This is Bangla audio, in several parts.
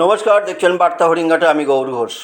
নমস্কার, দেখছেন বার্তা হরিঙ্গাটা। আমি গৌর ঘোষ।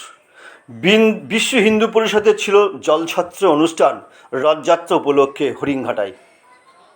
বিশ্ব হিন্দু পরিষদের ছিল জলছত্র অনুষ্ঠান রথযাত্রা উপলক্ষে হরিঙ্গাটায়।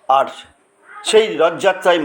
আর সেই রথযাত্রায়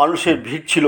মানুষের ভিড় ছিল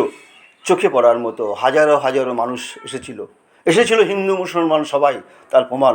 চোখে পড়ার মতো। হাজারো হাজারো মানুষ এসেছিল হিন্দু মুসলমান সবাই। তার প্রমাণ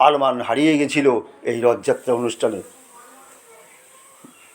আরমান হারিয়ে গেছিল এই রথযাত্রা অনুষ্ঠানে।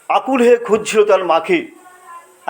আকুল হয়ে খুঁজছিল তার মাকে।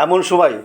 এমন সময়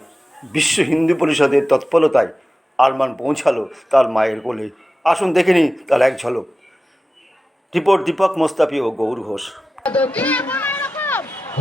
বিশ্ব হিন্দু পরিষদের তৎপরতায় আরমান পৌঁছালো তার মায়ের কোলে। আসুন দেখে নিই তার এক ঝলক। রিপোর্ট দীপক মোস্তাফি ও গৌর ঘোষ। দক্ষিণ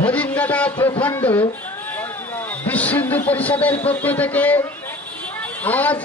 হরিঙ্গাটা প্রখণ্ড বিশ্ব হিন্দু পরিষদের পক্ষ থেকে আজ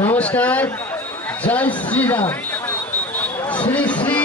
নমস্কার, জয় শ্রীরাম। শ্রী শ্রী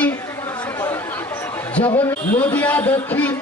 জগন্নাথ নদিয়া দক্ষিণ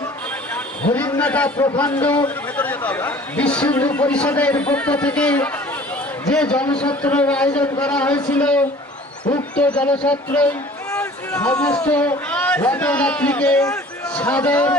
হরিঙ্গাটা প্রখণ্ড বিশ্ব হিন্দু পরিষদের পক্ষ থেকে যে জনসত্রের আয়োজন করা হয়েছিল, উক্ত জনসত্রে সমস্ত রথযাত্রীকে সাদর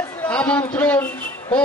আমন্ত্রণ ও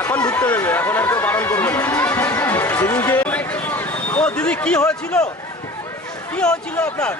এখন ঢুকতে দেবে, এখন আর কেউ বারণ করবে না। সেদিনকে ও দিদি কি হয়েছিল আপনার?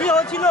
কি হয়েছিল?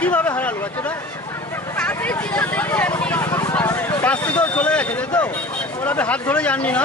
কিভাবে হারালো বাচ্চাটা? পাশ থেকেও চলে গেছে, তাই তো? ওরা হাত ধরে যাননি না?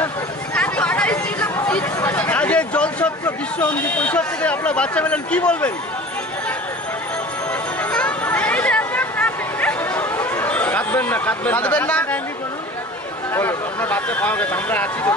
আজ এই জলছত্র বিশ্ব হিন্দু পরিষদ থেকে আপনার বাচ্চা পেলেন, কি বলবেন? কাঁদবেন না। আপনার বাচ্চা পাওয়া গেছে, আমরা আছি তো।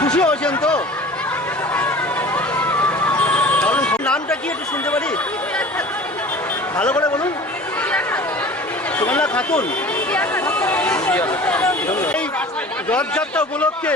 খুশি হয়েছেন তো? নামটা কি একটু শুনতে পারি? ভালো করে বলুন। সুমনা খাতুন। এই রথযাত্রা উপলক্ষে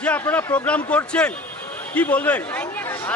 যে আপনারা প্রোগ্রাম করছেন, কি বলবেন?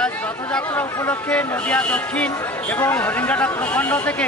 আজ রথযাত্রা উপলক্ষে নদিয়া দক্ষিণ এবং হরিঙ্গাটা প্রখণ্ড থেকে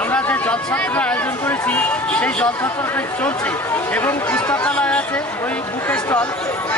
আমরা যে জলছত্রের আয়োজন করেছি, সেই জলছত্রটা চলছে এবং পুস্তকালয় আছে, ওই বুক স্টল,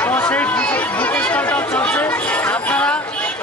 তো সেই বুক স্টলটাও চলছে। আপনারা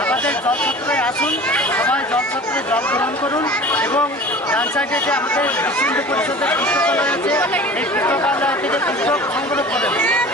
আমাদের জলছত্রে আসুন, সবাই জলছত্রে জল গ্রহণ করুন এবং ডান সাইডে যে আমাদের বিশ্ব হিন্দু পরিষদের পুস্তকালয় আছে, এই পুস্তকালয় থেকে পুস্তক সংগ্রহ করেন।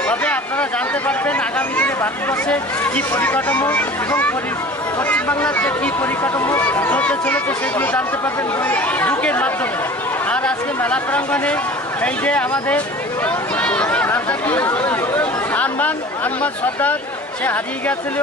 তবে আপনারা জানতে পারবেন আগামী দিনে ভারতবর্ষে কী পরিকাঠামো এবং পশ্চিমবাংলার যে কী পরিকাঠামো চলতে চলেছে, সেগুলো জানতে পারবেন বুকের মাধ্যমে। আর আজকে মেলা প্রাঙ্গণে এই যে আমাদের আরমান সর্দার, সে হারিয়ে গেছিল,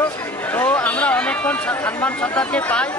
তো আমরা অনেকক্ষণ আরমান সর্দারকে পাই,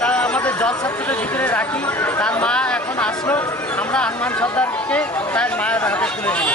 তা আমাদের জলছত্রের ভিতরে রাখি। তার মা এখন আসলো, আমরা আরমান সর্দারকে তার মায়ের হাতে তুলে দিই।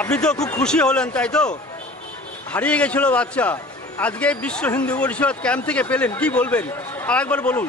আপনি তো খুব খুশি হলেন, তাই তো? হারিয়ে গেছিল বাচ্চা, আজকে বিশ্ব হিন্দু পরিষদ ক্যাম্প থেকে পেলেন, কি বলবেন? আর একবার বলুন।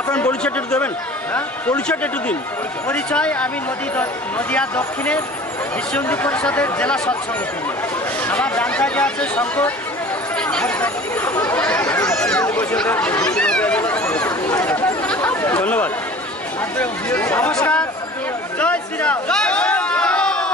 আপনার পরিচয়টা একটু দেবেন? হ্যাঁ, পরিচয়টা একটু দিন। পরিচয়, আমি নদিয়া দক্ষিণের বিশ্ব হিন্দু পরিষদের জেলা সৎসংগঠন। আমার ডান সাইডে আছে শঙ্কর। ধন্যবাদ, নমস্কার, জয় শ্রীরাম।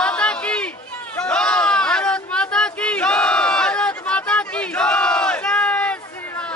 মাতা কি ভারত মাতা কি, ভারত মাতা কি জয় শ্রীরাম।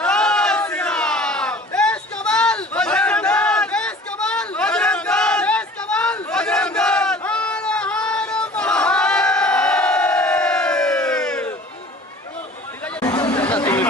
देश कमाल बजरंग दल, देश कमाल बजरंग दल, देश कमाल बजरंग दल। हर हर महादेव।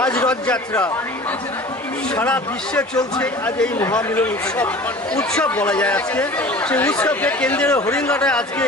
আজ রথযাত্রা সারা বিশ্বে চলছে। আজ এই মহামিলন উৎসব বলা যায় আজকে। সেই উৎসবকে কেন্দ্রে হরিঙ্গাটায় আজকে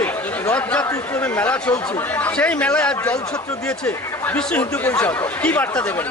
রথযাত্রা উৎসবে মেলা চলছে। সেই মেলায় আজ জলছত্র দিয়েছে বিশ্ব হিন্দু পরিষদ। কি বার্তা দেবেন?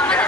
আমরা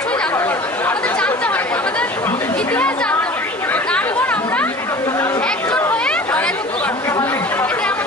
কিছুই জানতে পারবো না। আমাদের জানতে হবে, আমাদের ইতিহাস জানতে হবে, তারপর আমরা একজন হয়ে লড়াই করতে পারবো। এটাই আমার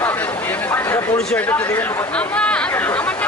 এটা পরিচয়টা কি দেবেন? আমার নাম